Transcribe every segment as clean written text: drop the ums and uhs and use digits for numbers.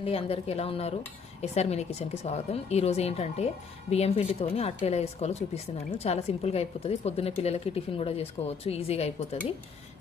అండి అందరికీ ఎలా ఉన్నారు? ఎస్ఆర్ మినీ కిచెన్కి స్వాగతం. ఈరోజు ఏంటంటే బియ్యం పిండితోని అట్టు ఎలా వేసుకోవాలో చూపిస్తున్నాను. చాలా సింపుల్గా అయిపోతుంది. పొద్దున్న పిల్లలకి టిఫిన్ కూడా చేసుకోవచ్చు, ఈజీగా అయిపోతుంది.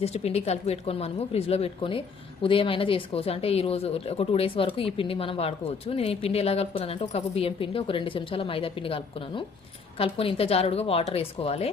జస్ట్ పిండి కలిపి పెట్టుకొని మనము ఫ్రిడ్జ్లో పెట్టుకొని ఉదయం అయినా చేసుకోవచ్చు. అంటే ఈరోజు ఒక 2 days వరకు ఈ పిండి మనం వాడుకోవచ్చు. నేను ఈ పిండి ఎలా కలుపుకున్నానంటే ఒక కప్పు బియ్యం పిండి, ఒక 2 చెంచాల మైదా పిండి కలుపుకున్నాను. కలుపుకొని ఇంత జారుడుగా వాటర్ వేసుకోవాలి.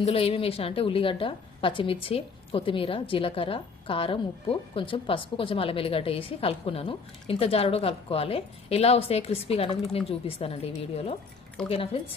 ఇందులో ఏమేమి వేసినా అంటే ఉల్లిగడ్డ, పచ్చిమిర్చి, కొత్తిమీర, జీలకర్ర, కారం, ఉప్పు, కొంచెం పసుపు, కొంచెం అల్లం వెల్లిగడ్డ వేసి కలుపుకున్నాను. ఇంత జారుడు కలుపుకోవాలి. ఎలా వస్తే క్రిస్పీగా అనేది మీకు నేను చూపిస్తానండి ఈ వీడియోలో. ఓకేనా ఫ్రెండ్స్?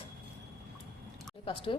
ఫస్ట్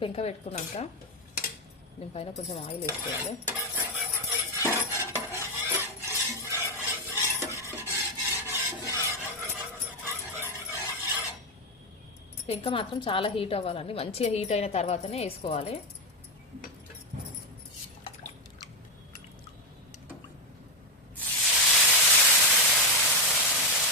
పెంక పెట్టుకున్నాక దీనిపైన కొంచెం ఆయిల్ వేసుకోవాలి. పెంక మాత్రం చాలా హీట్ అవ్వాలండి. మంచిగా హీట్ అయిన తర్వాతనే వేసుకోవాలి.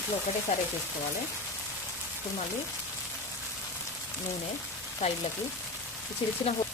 ఇట్లా ఒకటేసారి వేసేసుకోవాలి. ఇప్పుడు మళ్ళీ నూనె సైడ్లకి చిన్న చిన్న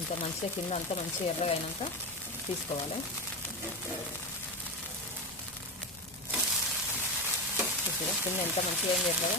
ఇంత మంచిగా కింద అంతా మంచిగా ఎర్రగా అయినాక తీసుకోవాలి. కింద ఎంత మంచిగా అయింది ఎర్రగా.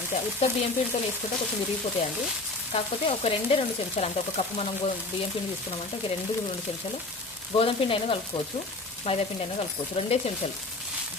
అంతే ఉత్త బియ్యం పిండితో వేసుకుంటే కొంచెం విరిగిపోతాయండి. కాకపోతే ఒక 2 చెంచాలు, అంతే ఒక కప్పు మనం బియ్యం పిండి తీసుకున్నామంటే ఒక 2 చెంచాలు గోధుమ పిండి అయినా కలుపుకోవచ్చు, మైదా పిండి అయినా కలుపుకోవచ్చు. 2 చెంచాలు.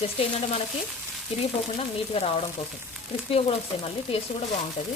జస్ట్ ఏంటంటే మనకి విరిగిపోకుండా నీట్గా రావడం కోసం, క్రిస్పీగా కూడా వస్తాయి, మళ్ళీ టేస్ట్ కూడా బాగుంటుంది.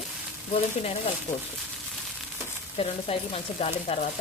గోధుమ పిండి అయినా కలుపుకోవచ్చు. 2 సైడ్లు మంచిగా గాలిన తర్వాత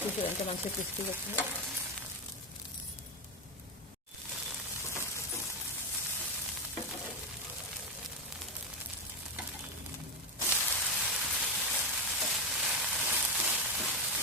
చూసి ఎంత మంచిగా క్రిస్పీగా వస్తుంది.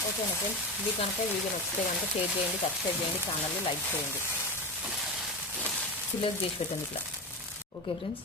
ఓకేనా ఫ్రెండ్స్? మీకు కనుక వీడియో నచ్చితే కనుక షేర్ చేయండి, సబ్స్క్రైబ్ చేయండి, ఛానల్ని లైక్ చేయండి, పిల్లలకు చేసి పెట్టండి ఇట్లా. ఓకే ఫ్రెండ్స్,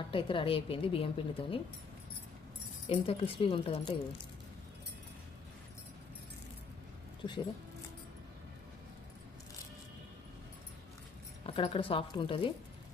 అట్ట అయితే రెడీ అయిపోయింది బియ్యం పిండితోని. ఎంత క్రిస్పీగా ఉంటుందంటే చూసారా, అక్కడక్కడ సాఫ్ట్ ఉంటుంది,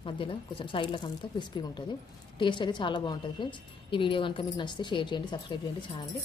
మధ్యలో కొంచెం సైడ్లకు అంతా క్రిస్పీగా ఉంటుంది. టేస్ట్ అయితే చాలా బాగుంటుంది ఫ్రెండ్స్. ఈ వీడియో కనుక మీకు నచ్చితే షేర్ చేయండి, సబ్స్క్రైబ్ చేయండి ఛానల్ని.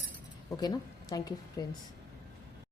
ఓకేనా? Thank you friends.